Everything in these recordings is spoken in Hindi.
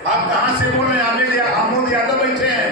आप कहाँ से बोल रहे हैं? आमोद यादव बैठे हैं,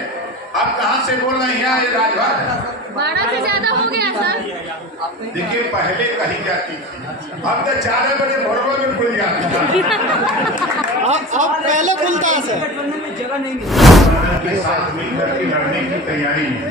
आप कहाँ से बोल रहे हैं? यहाँ ये राजभर 12 से ज्यादा हो गया सर। देखिए पहले कही जाती थी, अब तो 4 बजे भोरवा में खुल जाती है। अब पहले खुलता है सर। के साथ मिलकर के लड़ने की तैयारी में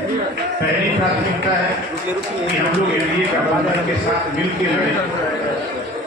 पहली प्राथमिकता है कि हम लोग एनडीए गठबंधन के साथ मिलकर लड़ें।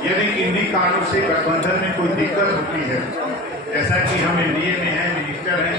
यदि किन्हीं कारणों से गठबंधन में कोई दिक्कत होती है, जैसा कि हम एनडीए में हैं, मिनिस्टर हैं,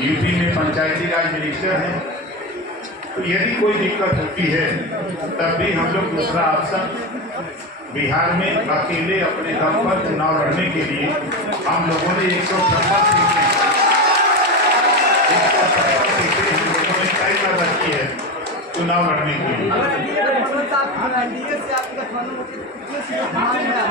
यूपी में पंचायती राज मिनिस्टर हैं, तो यदि कोई दिक्कत होती है तब भी हम लोग दूसरा ऑप्शन बिहार में अकेले अपने दम पर चुनाव लड़ने के लिए हम लोगों ने 170 सीटें हम लोगों ने तय कर रखी है चुनाव लड़ने के लिए।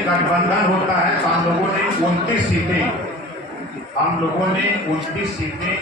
गठबंधन होता है तो हम लोगों ने 29 सीटें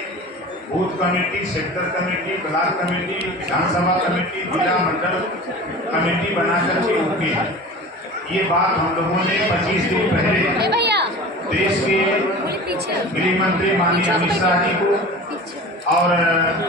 booth committee, sector committee, block committee, विधानसभा कमेटी, जिला मंडल कमेटी बना करके होगी। ये बात हम लोगों ने 25 दिन पहले देश के गृह मंत्री माननीय अमित शाह जी को और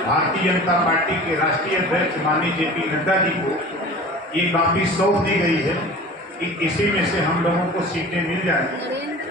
भारतीय जनता पार्टी के राष्ट्रीय अध्यक्ष माननीय जेपी नड्डा जी को ये काफी सौंप दी गई है कि इसी में से हम लोगों को सीटें मिल जाए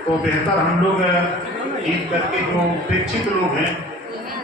तो बेहतर हम लोग जीत करके जो उपेक्षित लोग हैं,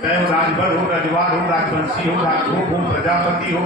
चाहे वो राजभर हो, रजवार हो, राजवंशी हो, राजभोग हो, प्रजापति हो,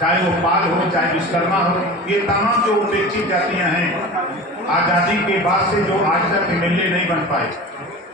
चाहे वो पाल हो, चाहे विश्वकर्मा हो, ये तमाम जो उपेक्षित जातियां हैं, आज़ादी के बाद से जो आज तक एमएलए नहीं बन पाए,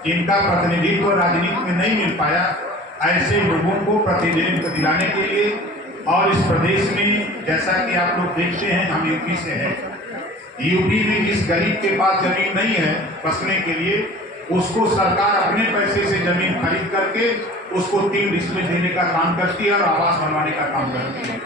जिनका प्रतिनिधित्व राजनीति में नहीं मिल पाया, ऐसे लोगों को प्रतिनिधित्व दिलाने के लिए और इस प्रदेश में जैसा कि आप लोग देखते हैं, हम यूपी से हैं, यूपी में जिस गरीब के पास जमीन नहीं है बसने के लिए, उसको सरकार अपने पैसे से जमीन खरीद करके उसको 3 डिसमिल देने का काम करती है और आवास बनवाने का काम करती है।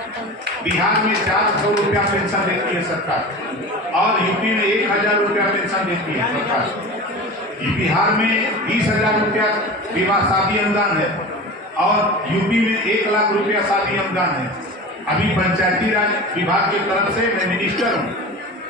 बिहार में 400 रुपया पेंशन देती है सरकार और यूपी में 1000 रुपया पेंशन देती है सरकार। बिहार में 20,000 रुपया विवाह शादी अनुदान है और यूपी में 1 लाख रुपया शादी अनुदान है। अभी पंचायती राज विभाग की तरफ से मैं मिनिस्टर हूँ,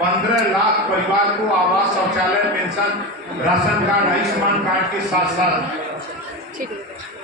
15 लाख परिवार को आवास, शौचालय, pension, ration card, Ayushman card के साथ साथ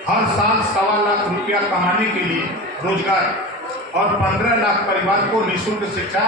हर साल 1.25 लाख रुपया कमाने के लिए रोजगार और 15 लाख परिवार को निःशुल्क शिक्षा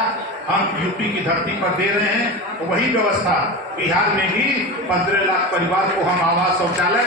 हम यूपी की धरती पर दे रहे हैं। तो वही व्यवस्था बिहार में भी 15 लाख परिवार को हम आवास, शौचालय,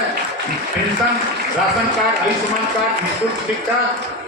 pension, ration card, Ayushman card, निःशुल्क शिक्षा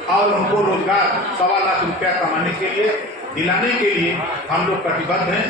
और उनको रोजगार 1.25 लाख रुपया कमाने के लिए दिलाने के लिए हम लोग प्रतिबद्ध हैं।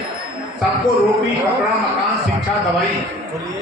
सबको रोटी, कपड़ा, मकान, शिक्षा, दवाई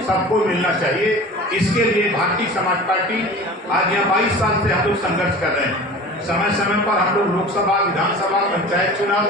सबको मिलना चाहिए। इसके लिए भारतीय समाज पार्टी आज यहाँ 22 साल से हम लोग संघर्ष कर रहे हैं। समय समय पर हम लोग लोकसभा, विधानसभा, पंचायत चुनाव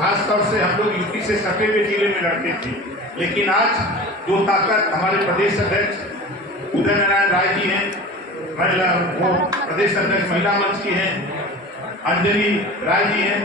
खासतौर से हम लोग यूपी से सटे हुए जिले में लड़ते थे, लेकिन आज जो ताकत हमारे प्रदेश अध्यक्ष उदय नारायण राय जी हैं, वो प्रदेश अध्यक्ष महिला मंच की हैं, अंजलि राय जी हैं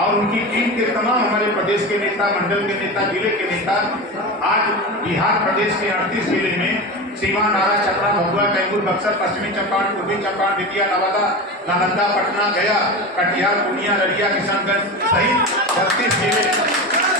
और उनकी टीम के तमाम हमारे प्रदेश के नेता, मंडल के नेता, जिले के नेता आज बिहार प्रदेश के 38 जिले में सीवान, आरा, छपरा, भभुआ, कैमूर, बक्सर, पश्चिमी चंपारण, पूर्वी चंपारण, बेतिया, नवादा, नालंदा, पटना, गया, कटिहार, पूर्णिया, अररिया, किशनगंज सहित 36 जिले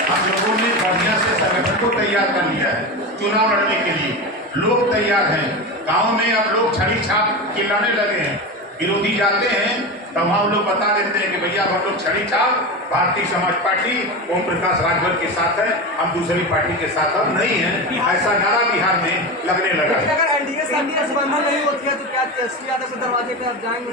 हम लोगों ने बढ़िया से संगठन को तैयार कर लिया है चुनाव लड़ने के लिए। लोग तैयार हैं, गाँव में अब लोग छड़ी छाप चिल्लाने लगे हैं। विरोधी जाते हैं तो वहाँ लोग बता देते हैं कि भैया हम लोग छड़ी छाप भारतीय समाज पार्टी ओम प्रकाश राजभर के साथ है, हम दूसरी पार्टी के साथ अब नहीं है। ऐसा नारा बिहार में लगने लगा। अगर एनडीए से गठबंधन नहीं होती है तो क्या तेजस्वी यादव के दरवाजे पे आप जाएंगे?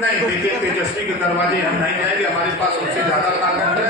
नहीं, देखिए तेजस्वी के दरवाजे हम नहीं जाएंगे, हमारे पास सबसे ज्यादा ताकत है।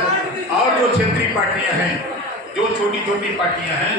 और जो क्षेत्रीय पार्टियां हैं, जो छोटी छोटी पार्टियां हैं,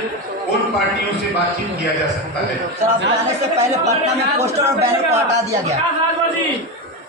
उन पार्टियों से बातचीत किया जा सकता है। सर, आप आने से पहले पटना में पोस्टर और बैनर को हटा दिया गया।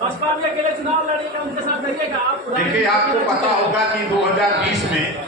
अकेले चुनाव लड़ेगा, उनके साथ लड़िएगा आप। देखिए, आपको पता होगा कि 2020 में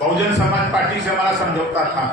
बहुजन समाज पार्टी से हमारा समझौता था,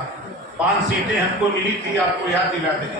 5 सीटें हमको मिली थी, आपको याद दिला दें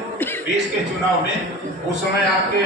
20 के चुनाव में। उस समय आपके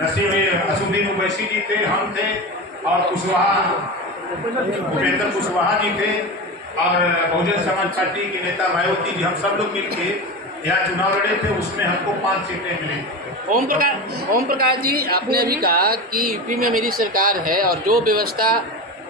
असुद्दीन ओवैसी जी थे, हम थे और भूपेंद्र कुशवाहा जी थे और बहुजन समाज पार्टी के नेता मायावती जी, हम सब लोग मिलके यहाँ चुनाव लड़े थे। उसमें हमको 5 सीटें मिली। ओम प्रकाश जी, आपने अभी कहा कि यूपी में मेरी सरकार है और जो व्यवस्था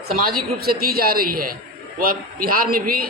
सामाजिक रूप से दी जा रही है वह बिहार में भी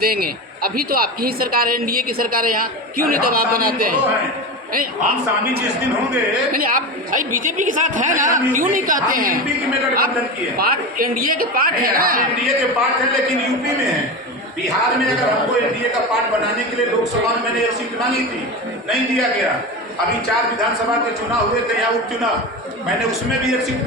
देंगे। अभी तो आपकी ही सरकार है, एनडीए की सरकार है यहाँ, क्यों नहीं दबाव बनाते हैं? नहीं, हम शामिल जिस दिन होंगे नहीं आप भाई बीजेपी के साथ है ना, क्यों नहीं कहते हैं? यूपी की में गठबंधन की है, पार्ट एनडीए के पार्ट है ना। एनडीए के पार्ट है लेकिन यूपी में है। बिहार में अगर हमको एनडीए का पार्ट बनाने के लिए लोकसभा में मैंने एक सीट मांगी थी, नहीं दिया गया। अभी 4 विधानसभा के चुनाव हुए थे, यहाँ उपचुनाव, मैंने उसमें भी एक सीट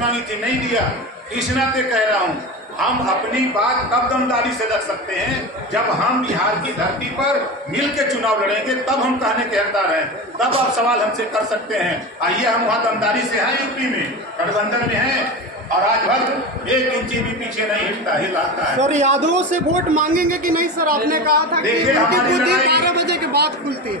मांगी थी, नहीं दिया। इस नाते कह रहा हूँ, हम अपनी बात तब दमदारी से रख सकते हैं जब हम बिहार की धरती पर मिल के चुनाव लड़ेंगे, तब हम कहने के हकदार हैं, तब आप सवाल हमसे कर सकते हैं। आइए, हम वहाँ दमदारी से हैं, यूपी में गठबंधन में हैं और आज भर 1 इंची भी पीछे नहीं हिलाता है। सर यादवों से वोट मांगेंगे कि नहीं सर? आपने कहा था कि देखिए, उनकी हमारी बुद्धि लड़ाई- 12 बजे के बाद खुलती है।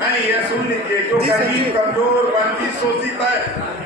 नहीं, ये सुन लीजिए, जो गरीब कमजोर वंचित शोषित है,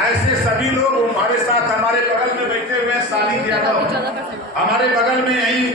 ऐसे सभी लोग हमारे साथ, हमारे बगल में बैठे हुए हैं सालिक यादव, हमारे बगल में यही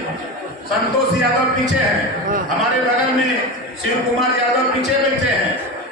संतोष यादव पीछे हैं, हमारे बगल में शिव कुमार यादव पीछे बैठे हैं।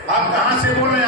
आप कहाँ से बोल रहे हैं?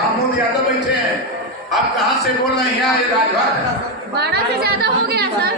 आमोद यादव बैठे हैं। आप कहाँ से बोल रहे हैं? यहाँ राजभर 12 से ज्यादा हो गया सर।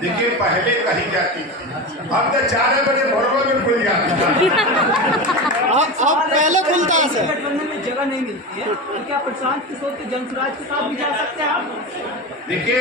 देखिए, पहले कही जाती थी, अब तो 4 बजे भोरवा में खुल जाती है। अब पहले खुलता है सर। गठबंधन में जगह नहीं मिलती है, तो क्या प्रशांत किशोर के जनसुराज के साथ भी जा सकते हैं आप? देखिए,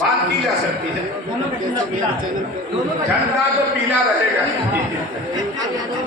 बात की जा सकती है, दोनों का जनता तो पीला रहेगा।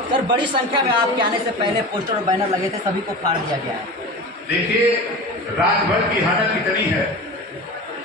सर बड़ी संख्या में आपके आने से पहले पोस्टर और बैनर लगे थे, सभी को फाड़ दिया गया है। देखिए, राजभर की हालत इतनी है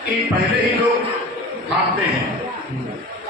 कि पहले ही लोग भागते हैं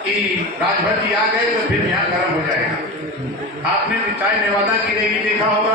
कि राजभर जी आ गए तो फिर यहाँ गर्म हो जाएगा। आपने चाहे नेवादा की रैली देखा होगा,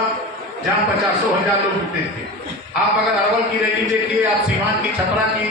जहाँ 50,000 लोग उठते थे। आप अगर अरवल की रैली देखिए, आप सीवान की, छपरा की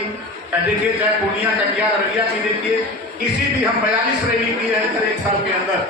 देखिए, चाहे पूर्णिया, कटिहार, अररिया की देखिए, किसी भी हम 42 रैली किए हैं सर 1 साल के अंदर।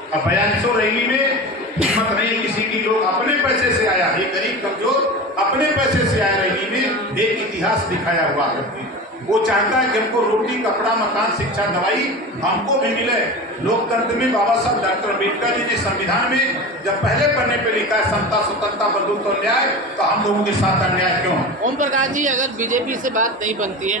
अब 42 रैली में हिम्मत नहीं किसी की, लोग अपने पैसे से आया, ये गरीब कमजोर अपने पैसे से आया रैली में, एक इतिहास दिखाया हुआ है। वो चाहता है कि हमको रोटी, कपड़ा, मकान, शिक्षा, दवाई हमको भी मिले। लोकतंत्र में बाबा साहब डॉक्टर अम्बेडकर जी ने संविधान में जब पहले पन्ने पे लिखा है समता, स्वतंत्रता, बंधुत्व और न्याय, तो हम लोगों के साथ अन्याय क्यों? ओम प्रकाश जी, अगर बीजेपी से बात नहीं बनती है,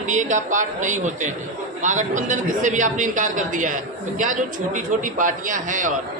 एनडीए का पार्ट नहीं होते हैं, महागठबंधन किससे भी आपने इनकार कर दिया है, तो क्या जो छोटी छोटी पार्टियां हैं और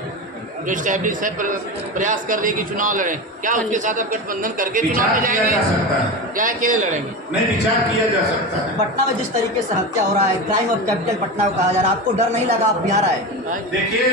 जो स्टैब्लिश है प्रयास कर रही है कि चुनाव लड़ें, क्या उसके साथ आप गठबंधन करके चुनाव में विचार किया जा जाएंगे सकता है, या अकेले लड़ेंगे? नहीं, विचार किया जा सकता है। पटना में जिस तरीके से हत्या हो रहा है, क्राइम ऑफ कैपिटल पटना को कहा जा रहा है, आपको डर नहीं लगा आप बिहार आए? देखिए,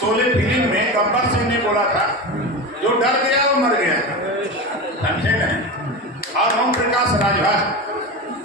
शोले फिल्म में गब्बर सिंह ने बोला था, जो डर गया वो मर गया, समझे नहीं? और ओम प्रकाश राजभर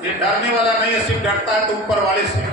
ये डरने वाला नहीं है, सिर्फ डरता है तो ऊपर वाले से।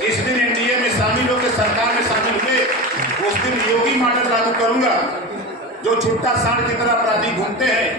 जिस दिन एनडीए में शामिल होकर सरकार में शामिल हुए, उस दिन योगी मॉडल लागू करूंगा। जो छुट्टा सांड की तरह अपराधी घूमते हैं,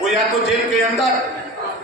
वो या तो जेल के अंदर,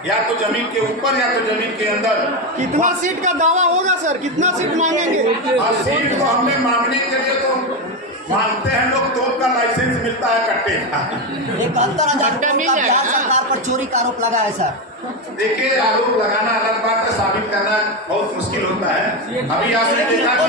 या तो जमीन के ऊपर, या तो जमीन के अंदर। कितना सीट का दावा होगा सर? कितना सीट मांगेंगे? और सीट को हमने मांगने के लिए तो मांगते हैं लोग, तोप का लाइसेंस मिलता है कट्टे का। 71,000 कट्टा मिल का जाएगा बिहार ना? सरकार पर चोरी का आरोप लगा है सर। देखिए, आरोप लगाना अलग बात है, साबित करना बहुत मुश्किल होता है। अभी आपने देखा कि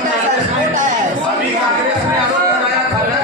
कांग्रेस ने आरोप लगाया था ना,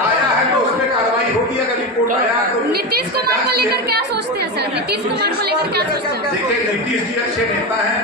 आया है तो उस पर कार्रवाई होगी। अगर रिपोर्ट आया तो नीतीश कुमार को लेकर क्या सोचते हैं सर? नीतीश कुमार को लेकर क्या सोचते हैं? देखिए, नीतीश जी अच्छे नेता हैं,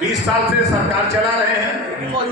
20 साल से सरकार चला रहे हैं।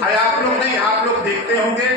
आप लोग नहीं, आप लोग देखते होंगे,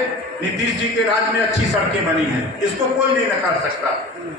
नीतीश जी के राज में अच्छी सड़कें बनी हैं, इसको कोई नहीं नकार सकता।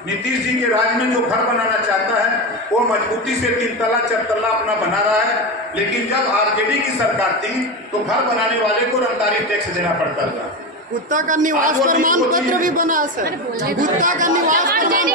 नीतीश जी के राज में जो घर बनाना चाहता है, वो मजबूती से 3 तल्ला 4 तल्ला अपना बना रहा है। लेकिन जब आरजेडी की सरकार थी, तो घर बनाने वाले को रंगदारी टैक्स देना पड़ता था। कुत्ता का निवास प्रमाण पत्र भी बना है सर। कुत्ता का निवास प्रमाण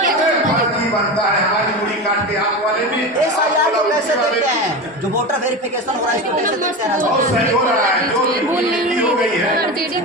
पत्र की बनता है, हमारी मुड़ी काट के आप वाले भी। SIR को कैसे देखते हैं? जो वोटर वेरिफिकेशन हो रहा है, इसको कैसे देखते हैं? बहुत सही हो रहा है, जो नीति हो गई है।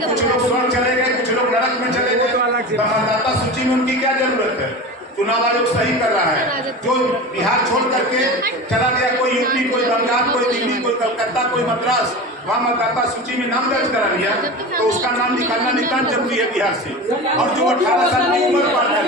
कुछ लोग स्वर्ग चले गए, कुछ लोग नरक में चले गए, तो मतदाता सूची में उनकी क्या जरूरत है? चुनाव आयोग सही कर रहा है। जो बिहार छोड़ करके चला गया, कोई यूपी, कोई बंगाल, कोई दिल्ली, कोई कलकत्ता, कोई मद्रास, वहाँ मतदाता सूची में नाम दर्ज करा लिया, तो उसका नाम निकालना नितांत जरूरी है बिहार से। और जो 18 साल की उम्र पार कर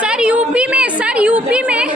सर यूपी में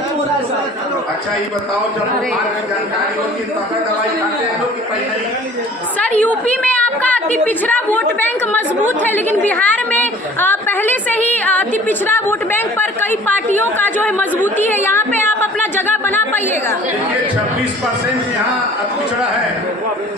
अच्छा, ये बताओ, जब बुखार में जानकारी होती है तब दवाई खाते हैं लोग कि पहले? सर यूपी में आपका अति पिछड़ा वोट बैंक मजबूत है, लेकिन बिहार में पहले से ही अति पिछड़ा वोट बैंक पर कई पार्टियों का जो है मजबूती है। यहाँ पे आप अपना जगह बना फरमाइएगा। देखिए 26% यहाँ पिछड़ा है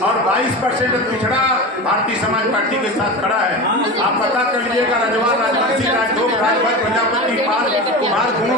और 22% पिछड़ा भारतीय समाज पार्टी के साथ खड़ा है। आप पता कर लीजिएगा, रजवा, राजवंशी, राजभोग, राजभर, प्रजापति, पाल, कुमार, गुण,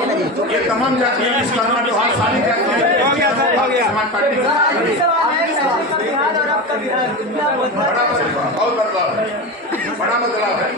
ये तमाम जातियां विश्वकर्मा, लोहार, सारी जातियां समाज पार्टी के साथ खड़ी है। बिहार और आपका बिहार कितना बड़ा बदलाव, बहुत बदलाव है, बड़ा बदलाव है।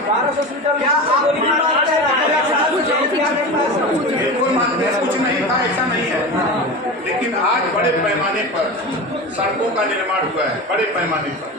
क्या आप बिल्कुल मानते हैं, कुछ नहीं था ऐसा नहीं है, लेकिन आज बड़े पैमाने पर सड़कों का निर्माण हुआ है। बड़े पैमाने पर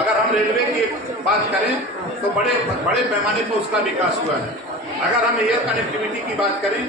अगर हम रेलवे की बात करें तो बड़े पैमाने पर उसका विकास हुआ है। अगर हम एयर कनेक्टिविटी की बात करें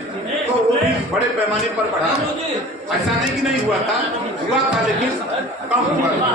तो वो भी बड़े पैमाने पर बढ़ा है। ऐसा नहीं कि नहीं हुआ था, लेकिन कम हुआ था।